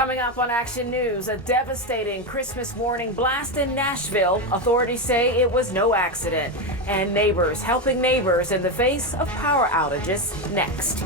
Coming up on Action News, a devastating Christmas morning blast in Nashville. Authorities say it was no accident. And neighbors helping neighbors in the face of power outages next.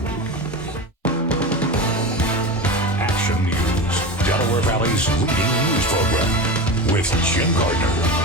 Action News, Delaware Valley's leading news program with Jim Gardner.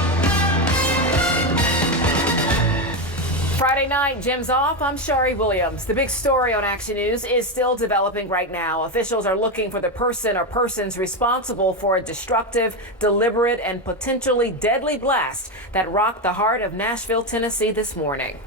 Friday night, Jim's off. I'm Sharrie Williams. The big story on Action News is still developing right now. Officials are looking for the person or persons responsible for a destructive, deliberate, and potentially deadly blast that rocked the heart of Nashville, Tennessee this morning.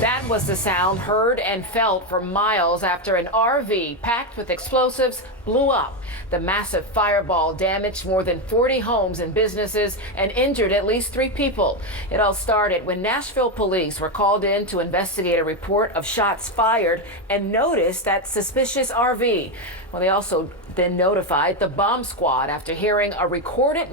That was the sound heard and felt for miles after an RV packed with explosives blew up. The massive fireball damaged more than 40 homes and businesses and injured at least 3 people. It all started when Nashville police were called in to investigate a report of shots fired and noticed that suspicious RV. Well, they also then notified the bomb squad after hearing a recorded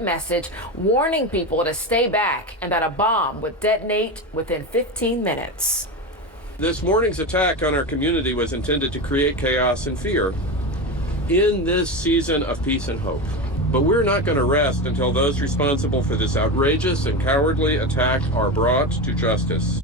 message warning people to stay back and that a bomb would detonate within 15 minutes. This morning's attack on our community was intended to create chaos and fear in this season of peace and hope. But we're not going to rest until those responsible for this outrageous and cowardly attack are brought to justice.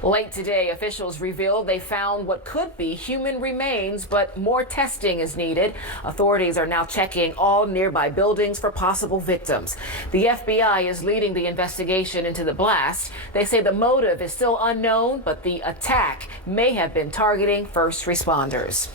Late today, officials revealed they found what could be human remains, but more testing is needed. Authorities are now checking all nearby buildings for possible victims. The FBI is leading the investigation into the blast. They say the motive is still unknown, but the attack may have been targeting first responders.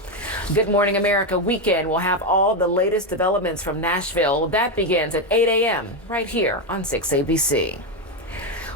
Good Morning America weekend will have all the latest developments from Nashville. That begins at 8 a.m. right here on 6 ABC.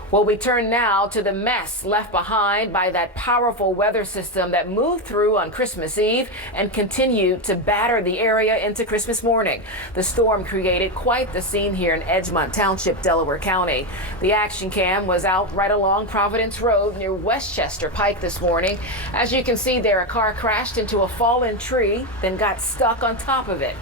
Well, we turn now to the mess left behind by that powerful weather system that moved through on Christmas Eve and continued to batter the area into Christmas morning. The storm created quite the scene here in Edgemont Township, Delaware County. The action cam was out right along Providence Road near Westchester Pike this morning. As you can see there, a car crashed into a fallen tree, then got stuck on top of it.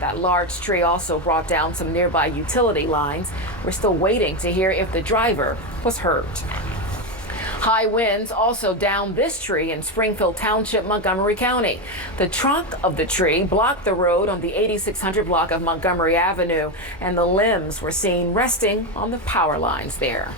That large tree also brought down some nearby utility lines. We're still waiting to hear if the driver was hurt. High winds also downed this tree in Springfield Township, Montgomery County. The trunk of the tree blocked the road on the 8600 block of Montgomery Avenue, and the limbs were seen resting on the power lines there.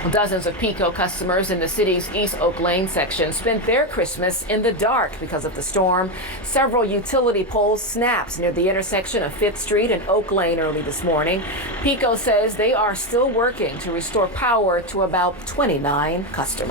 Well, dozens of PECO customers in the city's East Oak Lane section spent their Christmas in the dark because of the storm. Several utility poles snapped near the intersection of 5th Street and Oak Lane early this morning. PECO says they are still working to restore power to about 29 customers.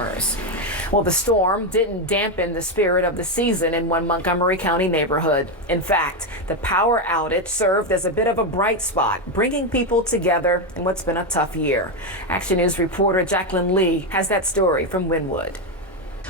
Well, the storm didn't dampen the spirit of the season in one Montgomery County neighborhood. In fact, the power outage served as a bit of a bright spot, bringing people together in what's been a tough year. Action News reporter Jacqueline Lee has that story from Wynwood.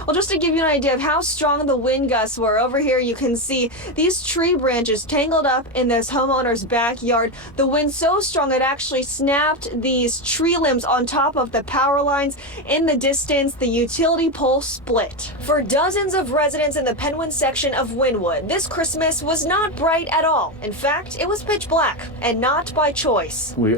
Well, just to give you an idea of how strong the wind gusts were, over here you can see these tree branches tangled up in this homeowner's backyard. The wind so strong it actually snapped these tree limbs on top of the power lines. In the distance, the utility pole split. For dozens of residents in the Penguin section of Wynwood, this Christmas was not bright at all. In fact, it was pitch black, and not by choice. We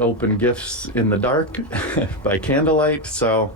open gifts in the dark by candlelight, so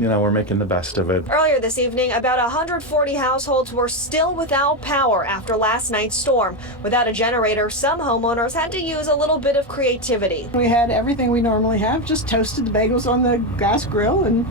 we're making the best of it. Earlier this evening, about 140 households were still without power after last night's storm. Without a generator, some homeowners had to use a little bit of creativity. We had everything we normally have, just toasted the bagels on the gas grill and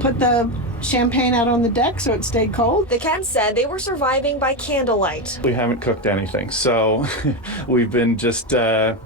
put the champagne out on the deck so it stayed cold. The Kents said they were surviving by candlelight. We haven't cooked anything, so we've been just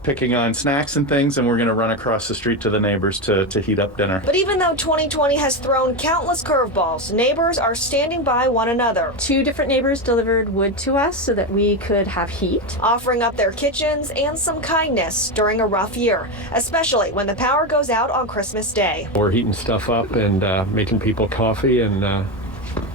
picking on snacks and things, and we're going to run across the street to the neighbors to heat up dinner. But even though 2020 has thrown countless curveballs, neighbors are standing by one another. 2 different neighbors delivered wood to us so that we could have heat, offering up their kitchens and some kindness during a rough year, especially when the power goes out on Christmas Day. We're heating stuff up and making people coffee and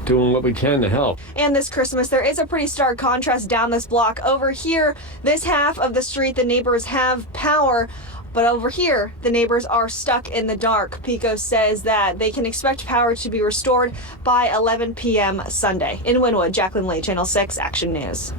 doing what we can to help. And this Christmas, there is a pretty stark contrast down this block. Over here, this half of the street, the neighbors have power, but over here, the neighbors are stuck in the dark. PECO says that they can expect power to be restored by 11 p.m. Sunday. In Wynwood, Jacqueline Lee, Channel 6 Action News.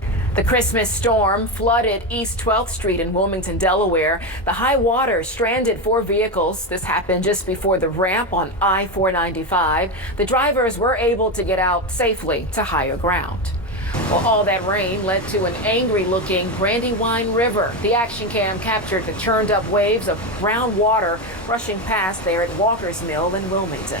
The Christmas storm flooded East 12th Street in Wilmington, Delaware. The high water stranded 4 vehicles. This happened just before the ramp on I-495. The drivers were able to get out safely to higher ground. Well, all that rain led to an angry-looking Brandywine River. The action cam captured the churned-up waves of brown water rushing past there at Walker's Mill in Wilmington.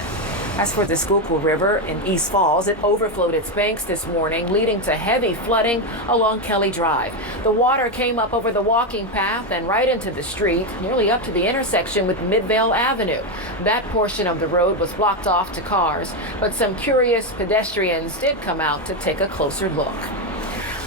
As for the Schuylkill River in East Falls, it overflowed its banks this morning, leading to heavy flooding along Kelly Drive. The water came up over the walking path and right into the street, nearly up to the intersection with Midvale Avenue. That portion of the road was blocked off to cars, but some curious pedestrians did come out to take a closer look.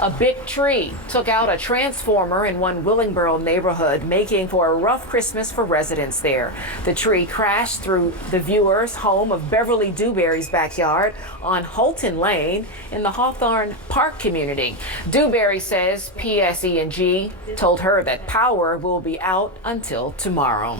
A big tree took out a transformer in one Willingboro neighborhood, making for a rough Christmas for residents there. The tree crashed through the viewer's home of Beverly Dewberry's backyard on Holton Lane in the Hawthorne Park community. Dewberry says PSE&G told her that power will be out until tomorrow.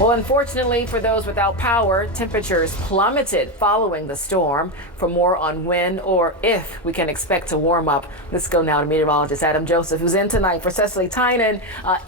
Well, unfortunately for those without power, temperatures plummeted following the storm. For more on when or if we can expect to warm up, let's go now to meteorologist Adam Joseph, who's in tonight for Cecily Tynan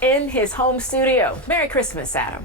in his home studio. Merry Christmas, Adam.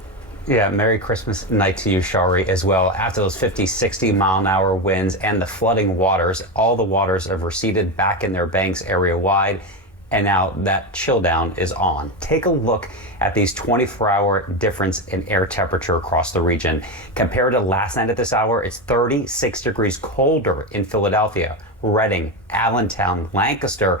Yeah, Merry Christmas night to you, Sharrie, as well. After those 50, 60 mile an hour winds and the flooding waters, all the waters have receded back in their banks area wide. And now that chill down is on. Take a look at these 24-hour difference in air temperature across the region. Compared to last night at this hour, it's 36 degrees colder in Philadelphia, Reading, Allentown, Lancaster,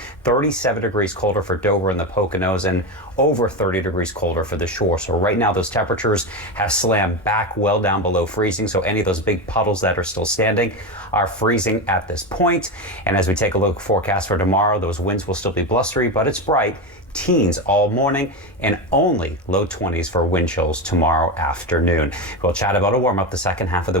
37 degrees colder for Dover and the Poconos, and over 30 degrees colder for the shore. So right now those temperatures have slammed back well down below freezing. So any of those big puddles that are still standing are freezing at this point. And as we take a look forecast for tomorrow, those winds will still be blustery, but it's bright. Teens all morning and only low 20s for wind chills tomorrow afternoon. We'll chat about a warm up the second half of the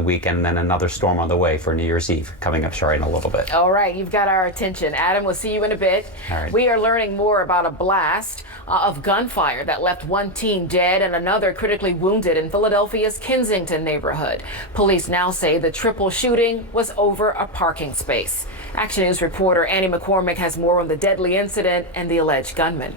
weekend and then another storm on the way for New Year's Eve coming up, Sharrie, in a little bit. All right, you've got our attention. Adam, we'll see you in a bit. All right. We are learning more about a blast of gunfire that left one teen dead and another critically wounded in Philadelphia's Kensington neighborhood. Police now say the triple shooting was over a parking space. Action News reporter Annie McCormick has more on the deadly incident and the alleged gunman.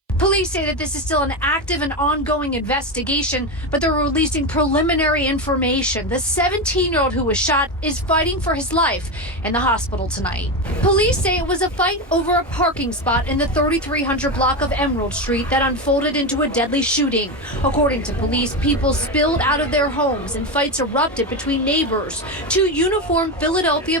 Police say that this is still an active and ongoing investigation, but they're releasing preliminary information. The 17-year-old who was shot is fighting for his life in the hospital tonight. Police say it was a fight over a parking spot in the 3300 block of Emerald Street that unfolded into a deadly shooting. According to police, people spilled out of their homes and fights erupted between neighbors. 2 uniformed Philadelphia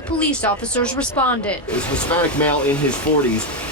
police officers responded. This Hispanic male in his 40s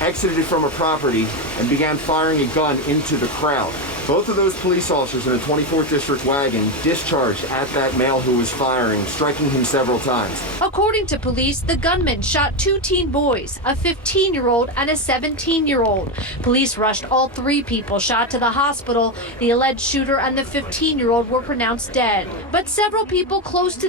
exited from a property and began firing a gun into the crowd. Both of those police officers in a 24th District wagon discharged at that male who was firing, striking him several times. According to police, the gunman shot 2 teen boys, a 15-year-old and a 17-year-old. Police rushed all 3 people shot to the hospital. The alleged shooter and the 15-year-old were pronounced dead. But several people close to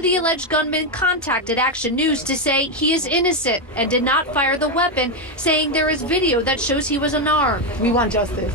the alleged gunman contacted Action News to say he is innocent and did not fire the weapon, saying there is video that shows he was unarmed. We want justice.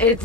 It's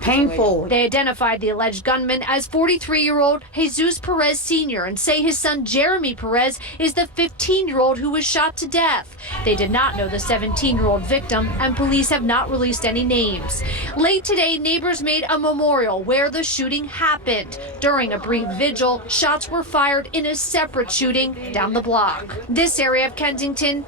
painful. They identified the alleged gunman as 43-year-old Jesus Perez Sr. and say his son Jeremy Perez is the 15-year-old who was shot to death. They did not know the 17-year-old victim, and police have not released any names. Late today, neighbors made a memorial where the shooting happened. During a brief vigil, shots were fired in a separate shooting down the block. This area of Kensington,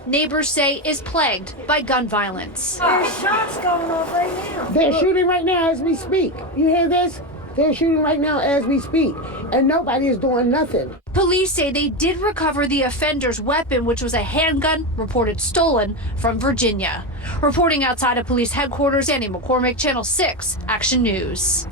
neighbors say, is plagued by gun violence. There's shots going off right now. They're shooting right now as we speak. You hear this? They're shooting right now as we speak, and nobody is doing nothing. Police say they did recover the offender's weapon, which was a handgun reported stolen from Virginia. Reporting outside of police headquarters, Annie McCormick, Channel 6, Action News.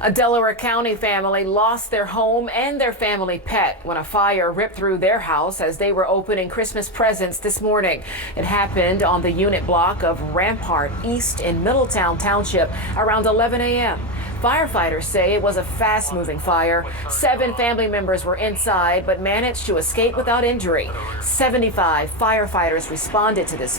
A Delaware County family lost their home and their family pet when a fire ripped through their house as they were opening Christmas presents this morning. It happened on the unit block of Rampart East in Middletown Township around 11 a.m. Firefighters say it was a fast-moving fire. 7 family members were inside but managed to escape without injury. 75 firefighters responded to this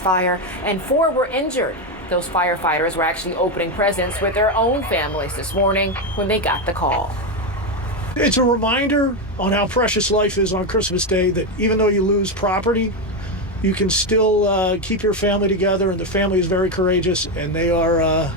fire and 4 were injured. Those firefighters were actually opening presents with their own families this morning when they got the call. It's a reminder on how precious life is on Christmas Day, that even though you lose property, you can still keep your family together, and the family is very courageous, and they're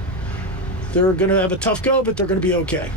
going to have a tough go, but they're going to be okay.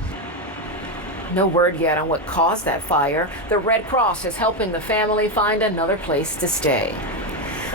No word yet on what caused that fire. The Red Cross is helping the family find another place to stay.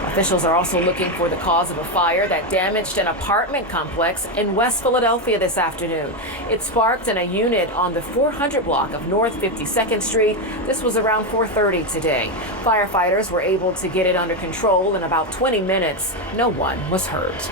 Officials are also looking for the cause of a fire that damaged an apartment complex in West Philadelphia this afternoon. It sparked in a unit on the 400 block of North 52nd Street. This was around 4:30 today. Firefighters were able to get it under control in about 20 minutes. No one was hurt.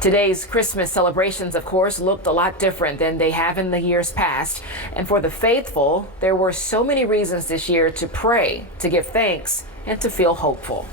Today's Christmas celebrations, of course, looked a lot different than they have in the years past. And for the faithful, there were so many reasons this year to pray, to give thanks, and to feel hopeful.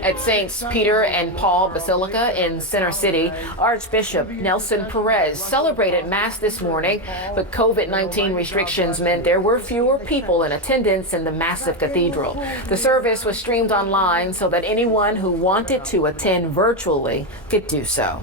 At Saints Peter and Paul Basilica in Center City, Archbishop Nelson Perez celebrated Mass this morning, but COVID-19 restrictions meant there were fewer people in attendance in the massive cathedral. The service was streamed online so that anyone who wanted to attend virtually could do so.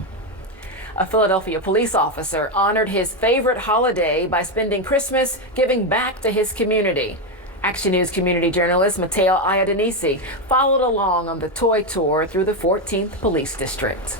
A Philadelphia police officer honored his favorite holiday by spending Christmas giving back to his community. Action News community journalist Matteo Iadinisi followed along on the toy tour through the 14th Police District.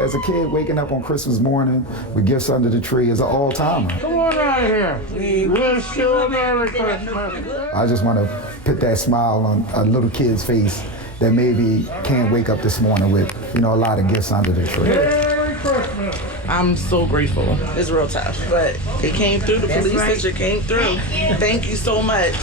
As a kid, waking up on Christmas morning with gifts under the tree is an all-timer. Come on out here. We wish you a Merry Christmas. I just want to put that smile on a little kid's face that maybe can't wake up this morning with, a lot of gifts under the tree. Merry Christmas. I'm so grateful. It's real tough, but it came through. The police district came through. Thank you so much.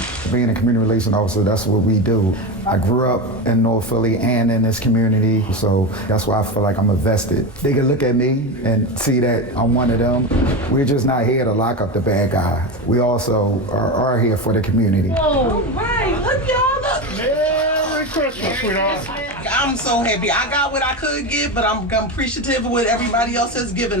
Being a community relations officer, that's what we do. I grew up in North Philly and in this community, so that's why I feel like I'm invested. They can look at me and see that I'm one of them. We're just not here to lock up the bad guys. We also are here for the community. All right, look y'all up. Merry Christmas, sweetheart. I'm so happy. I got what I could give, but I'm appreciative of what everybody else has given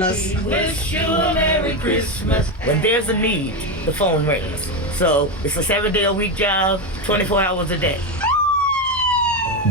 us. Wish you a Merry Christmas. When there's a need, the phone rings. So it's a 7-day-a-week job, 24 hours a day.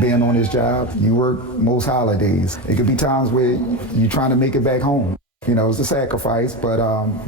Being on this job, you work most holidays. It could be times where you're trying to make it back home. It's a sacrifice, but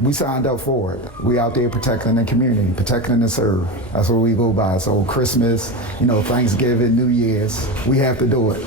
we signed up for it. We out there protecting the community, protecting the serve. That's what we go by. So Christmas, Thanksgiving, New Year's, we have to do it.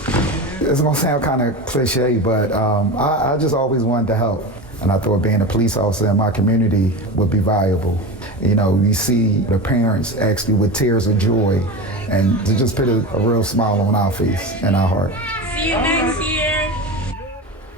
It's gonna sound kind of cliche, but I just always wanted to help. And I thought being a police officer in my community would be valuable. You see the parents actually with tears of joy, and to just put a real smile on our face and our heart. See you next year.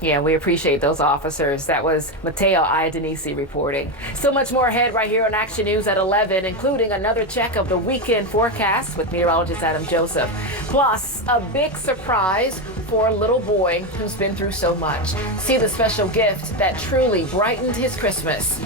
Yeah, we appreciate those officers. That was Matteo Iadinisi reporting. So much more ahead right here on Action News at 11, including another check of the weekend forecast with meteorologist Adam Joseph. Plus, a big surprise for a little boy who's been through so much. See the special gift that truly brightened his Christmas.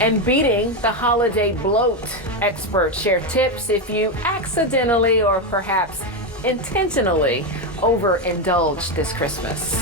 And beating the holiday bloat. Experts share tips if you accidentally or perhaps intentionally overindulged this Christmas.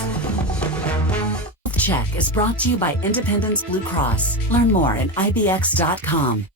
Check is brought to you by Independence Blue Cross. Learn more at ibx.com.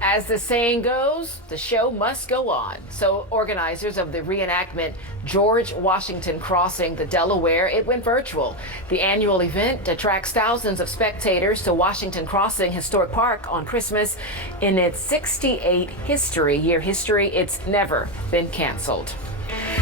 As the saying goes, the show must go on. So organizers of the reenactment George Washington Crossing the Delaware, it went virtual. The annual event attracts thousands of spectators to Washington Crossing Historic Park on Christmas. In its 68 year history, it's never been canceled.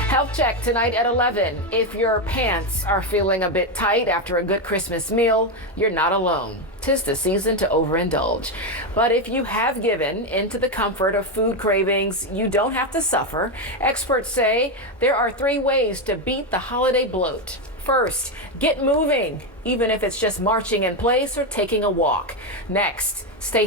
Health check tonight at 11. If your pants are feeling a bit tight after a good Christmas meal, you're not alone. 'Tis the season to overindulge. But if you have given into the comfort of food cravings, you don't have to suffer. Experts say there are 3 ways to beat the holiday bloat. First, get moving, even if it's just marching in place or taking a walk. Next, stay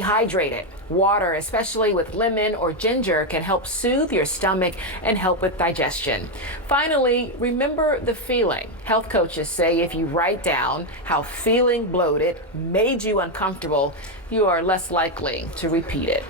hydrated. Water, especially with lemon or ginger, can help soothe your stomach and help with digestion. Finally, remember the feeling. Health coaches say if you write down how feeling bloated made you uncomfortable, you are less likely to repeat it.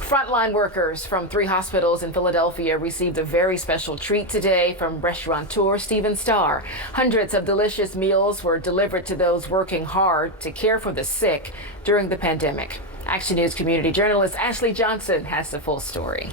Frontline workers from 3 hospitals in Philadelphia received a very special treat today from restaurateur Steven Starr. Hundreds of delicious meals were delivered to those working hard to care for the sick during the pandemic. Action News community journalist Ashley Johnson has the full story.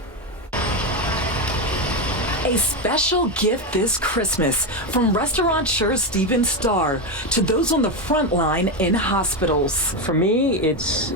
A special gift this Christmas from restaurateur Steven Starr to those on the front line in hospitals. For me, it's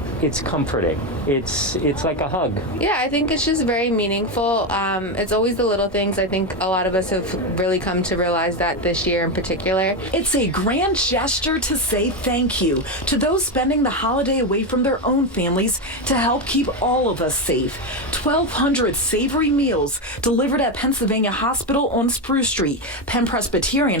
comforting. It's like a hug. Yeah, I think it's just very meaningful. It's always the little things. I think a lot of us have really come to realize that this year in particular. It's a grand gesture to say thank you to those spending the holiday away from their own families to help keep all of us safe. 1,200 savory meals delivered at Pennsylvania Hospital on Spruce Street, Penn Presbyterian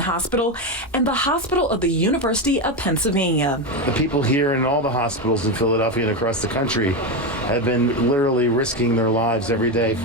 Hospital, and the Hospital of the University of Pennsylvania. The people here in all the hospitals in Philadelphia and across the country have been literally risking their lives every day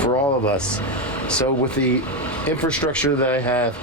for all of us. So with the infrastructure that I have,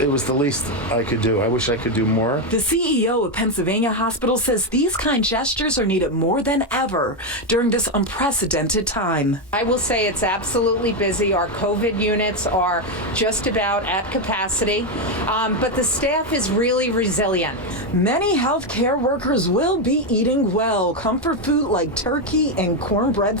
it was the least I could do. I wish I could do more. The CEO of Pennsylvania Hospital says these kind gestures are needed more than ever during this unprecedented time. I will say it's absolutely busy. Our COVID units are just about at capacity, but the staff is really resilient. Many healthcare workers will be eating well, comfort food like turkey and cornbread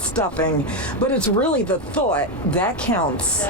stuffing, but it's really the thought that counts.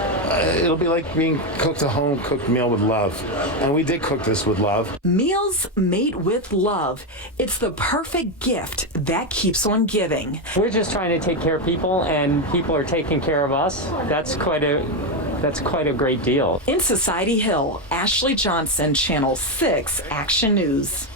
It'll be like being cooked a home-cooked meal with love, and we did cook this with love. Meals made with love. It's the perfect gift that keeps on giving. We're just trying to take care of people, and people are taking care of us. That's quite a great deal. In Society Hill, Ashley Johnson, Channel 6 Action News.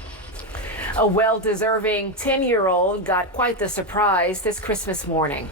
A well-deserving 10-year-old got quite the surprise this Christmas morning.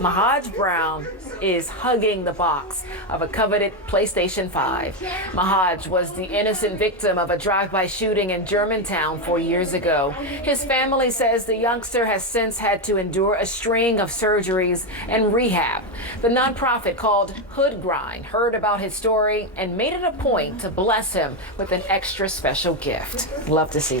Mahaj Brown is hugging the box of a coveted PlayStation 5. Mahaj was the innocent victim of a drive-by shooting in Germantown 4 years ago. His family says the youngster has since had to endure a string of surgeries and rehab. The nonprofit called Hood Grind heard about his story and made it a point to bless him with an extra special gift. Love to see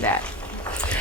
that.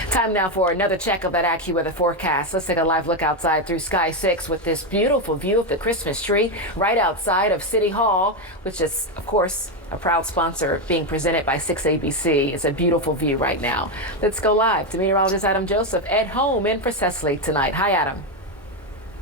Time now for another check of that AccuWeather forecast. Let's take a live look outside through Sky 6 with this beautiful view of the Christmas tree right outside of City Hall, which is, of course, a proud sponsor being presented by 6ABC. It's a beautiful view right now. Let's go live to meteorologist Adam Joseph at home in for Cecily tonight. Hi, Adam.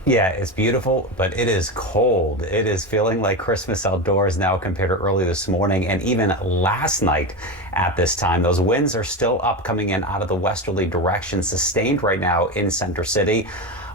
Yeah, it's beautiful, but it is cold. It is feeling like Christmas outdoors now compared to early this morning and even last night at this time. Those winds are still up coming in out of the westerly direction, sustained right now in Center City.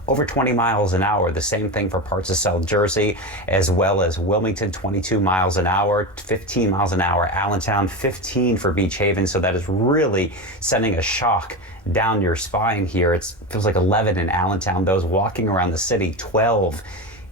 Over 20 miles an hour. The same thing for parts of South Jersey, as well as Wilmington, 22 miles an hour, 15 miles an hour, Allentown, 15 for Beach Haven. So that is really sending a shock down your spine here. It feels like 11 in Allentown. Those walking around the city, 12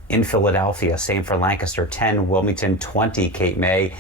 in Philadelphia. Same for Lancaster, 10, Wilmington, 20, Cape May.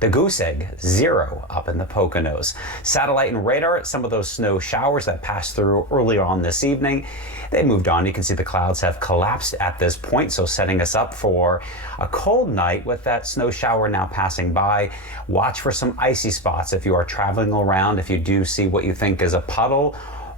The Goose Egg, 0 up in the Poconos. Satellite and radar, some of those snow showers that passed through earlier on this evening, they moved on. You can see the clouds have collapsed at this point, so setting us up for a cold night with that snow shower now passing by. Watch for some icy spots if you are traveling around, if you do see what you think is a puddle,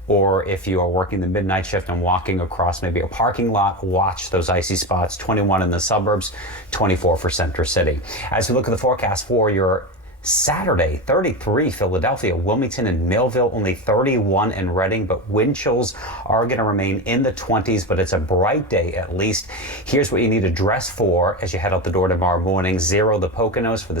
or if you are working the midnight shift and walking across maybe a parking lot, watch those icy spots. 21 in the suburbs, 24 for Center City. As we look at the forecast for your Saturday, 33 Philadelphia, Wilmington and Millville, only 31 in Reading, but wind chills are going to remain in the 20s, but it's a bright day at least. Here's what you need to dress for as you head out the door tomorrow morning. 0 the Poconos for the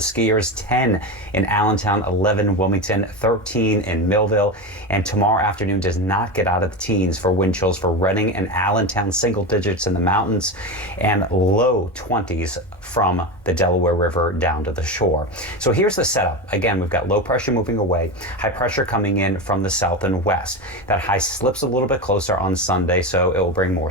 skiers, 10 in Allentown, 11 Wilmington, 13 in Millville, and tomorrow afternoon does not get out of the teens for wind chills for Reading and Allentown, single digits in the mountains, and low 20s from the Delaware River down to the shore. So here's the setup. Again, we've got low pressure moving away, high pressure coming in from the south and west. That high slips a little bit closer on Sunday, so it will bring more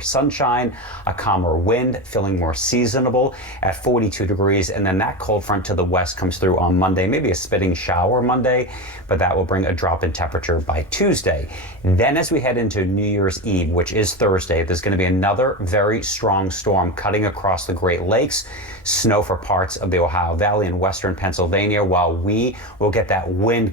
sunshine, a calmer wind, feeling more seasonable at 42 degrees, and then that cold front to the west comes through on Monday, maybe a spitting shower Monday, but that will bring a drop in temperature by Tuesday. Then as we head into New Year's Eve, which is Thursday, there's going to be another very strong storm cutting across the Great Lakes. Snow for parts of the Ohio Valley and western Pennsylvania, while we will get that wind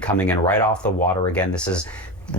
coming in right off the water again. This is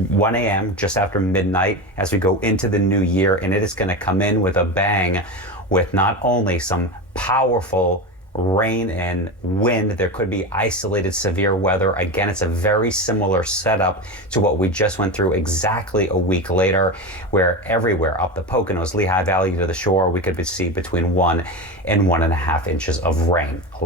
1 a.m. just after midnight as we go into the new year, and it is going to come in with a bang with not only some powerful rain and wind. There could be isolated severe weather. Again, it's a very similar setup to what we just went through exactly a week later, where everywhere up the Poconos, Lehigh Valley to the shore, we could see between 1 and 1.5 inches of rain. A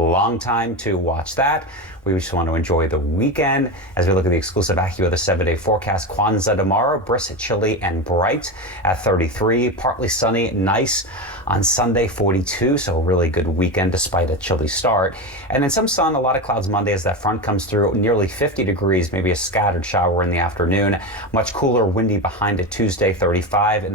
long time to watch that. We just want to enjoy the weekend as we look at the exclusive AccuWeather 7-day forecast. Kwanzaa tomorrow, brisk, chilly, and bright at 33. Partly sunny, nice on Sunday, 42. So a really good weekend despite a chilly start. And then some sun, a lot of clouds Monday as that front comes through. Nearly 50 degrees, maybe a scattered shower in the afternoon. Much cooler, windy behind it Tuesday, 35. And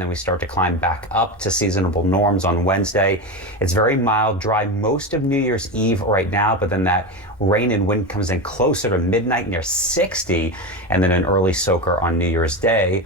then we start to climb back up to seasonable norms on Wednesday. It's very mild, dry most of New Year's Eve right now, but then that rain and wind comes in closer to midnight, near 60, and then an early soaker on New Year's Day,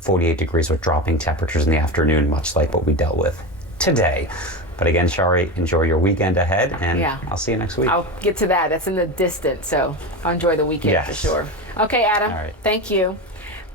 48 degrees with dropping temperatures in the afternoon, much like what we dealt with today. But again, Sharrie, enjoy your weekend ahead, and I'll see you next week. I'll get to that. That's in the distance, so I'll enjoy the weekend for sure. Okay, Adam, All right. Thank you.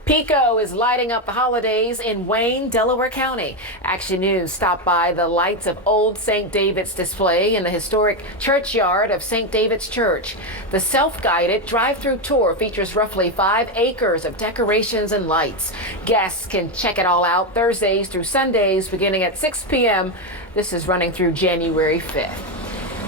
Pico is lighting up the holidays in Wayne, Delaware County. Action News stopped by the lights of Old St. David's display in the historic churchyard of St. David's Church. The self-guided drive-through tour features roughly 5 acres of decorations and lights. Guests can check it all out Thursdays through Sundays beginning at 6 p.m. This is running through January 5th.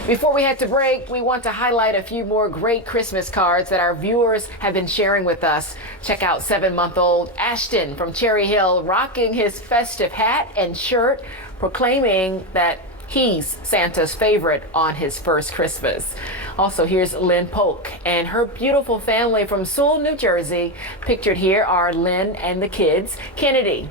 Before we head to break, we want to highlight a few more great Christmas cards that our viewers have been sharing with us. Check out 7-month-old Ashton from Cherry Hill rocking his festive hat and shirt, proclaiming that he's Santa's favorite on his first Christmas. Also, here's Lynn Polk and her beautiful family from Sewell, New Jersey. Pictured here are Lynn and the kids, Kennedy,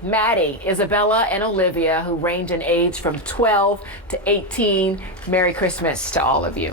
Maddie, Isabella, and Olivia, who range in age from 12 to 18. Merry Christmas to all of you.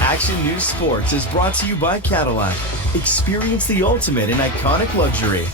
Action News Sports is brought to you by Cadillac. Experience the ultimate in iconic luxury.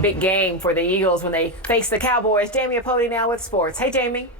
Big game for the Eagles when they face the Cowboys. Jamie Apody now with sports. Hey, Jamie.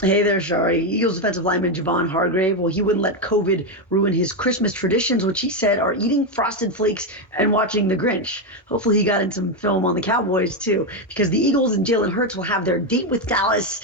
Hey there, Sharrie. Eagles defensive lineman Javon Hargrave, well, he wouldn't let COVID ruin his Christmas traditions, which he said are eating Frosted Flakes and watching The Grinch. Hopefully he got in some film on the Cowboys, too, because the Eagles and Jalen Hurts will have their date with Dallas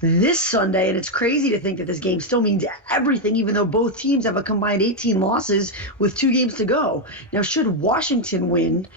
this Sunday, and it's crazy to think that this game still means everything, even though both teams have a combined 18 losses with 2 games to go. Now, should Washington win,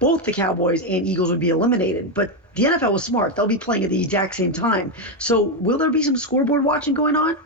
both the Cowboys and Eagles would be eliminated, but the NFL was smart. They'll be playing at the exact same time. So will there be some scoreboard watching going on?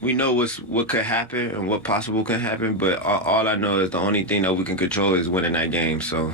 We know what could happen and what possible could happen, but all I know is the only thing that we can control is winning that game. So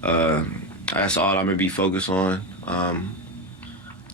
that's all I'm going to be focused on.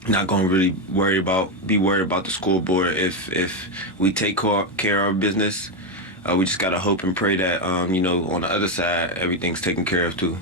Not going to really be worried about the scoreboard. If we take care of our business, we just got to hope and pray that, on the other side, everything's taken care of too.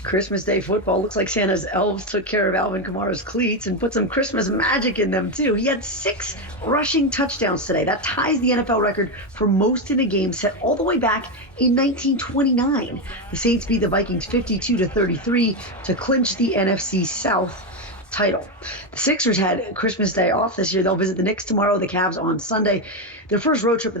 Christmas Day football. Looks like Santa's elves took care of Alvin Kamara's cleats and put some Christmas magic in them, too. He had 6 rushing touchdowns today. That ties the NFL record for most in a game, set all the way back in 1929. The Saints beat the Vikings 52-33 to clinch the NFC South title. The Sixers had Christmas Day off this year. They'll visit the Knicks tomorrow, the Cavs on Sunday. Their first road trip of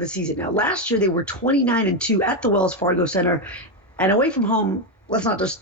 the season. Now, last year they were 29-2 at the Wells Fargo Center. And away from home, let's not just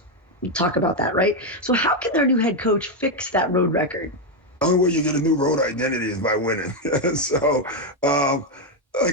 talk about that, right? So how can their new head coach fix that road record? The only way you get a new road identity is by winning. So,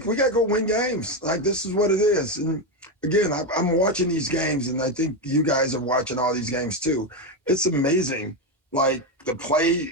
we got to go win games. This is what it is. And again, I'm watching these games, and I think you guys are watching all these games too. It's amazing.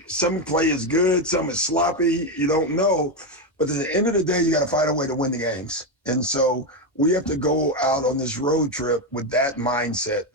Some play is good, some is sloppy. You don't know. But at the end of the day, you got to find a way to win the games. And so we have to go out on this road trip with that mindset.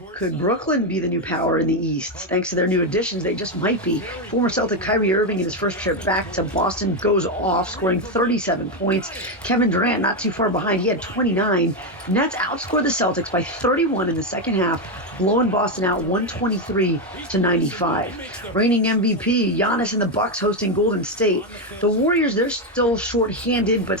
Could Brooklyn be the new power in the East? Thanks to their new additions, they just might be. Former Celtic Kyrie Irving in his first trip back to Boston goes off, scoring 37 points. Kevin Durant not too far behind. He had 29. Nets outscored the Celtics by 31 in the second half, blowing Boston out 123-95. Reigning MVP, Giannis and the Bucks hosting Golden State. The Warriors, they're still short-handed, but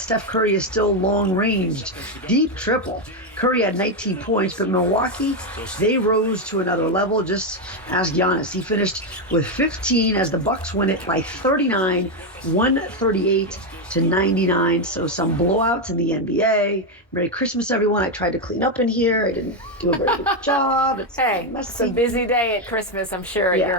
Steph Curry is still long-ranged. Deep triple. Curry had 19 points, but Milwaukee, they rose to another level. Just ask Giannis. He finished with 15 as the Bucks win it by 39, 138-99. So some blowouts in the NBA. Merry Christmas, everyone. I tried to clean up in here. I didn't do a very good job. It's Hey, it's a busy day at Christmas, I'm sure, at your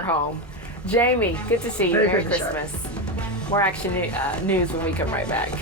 home. Jamie, good to see you. Merry Christmas. More action news when we come right back.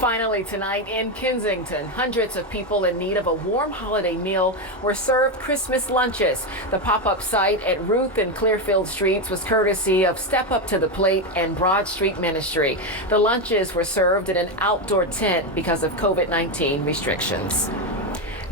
Finally tonight in Kensington, hundreds of people in need of a warm holiday meal were served Christmas lunches. The pop-up site at Ruth and Clearfield Streets was courtesy of Step Up to the Plate and Broad Street Ministry. The lunches were served in an outdoor tent because of COVID-19 restrictions.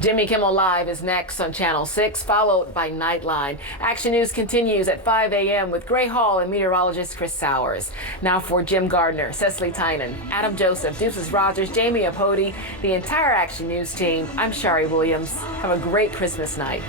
Jimmy Kimmel Live is next on Channel 6, followed by Nightline. Action News continues at 5 a.m. with Gray Hall and meteorologist Chris Sowers. Now for Jim Gardner, Cecily Tynan, Adam Joseph, Deuces Rogers, Jamie Apody, the entire Action News team, I'm Sharrie Williams. Have a great Christmas night.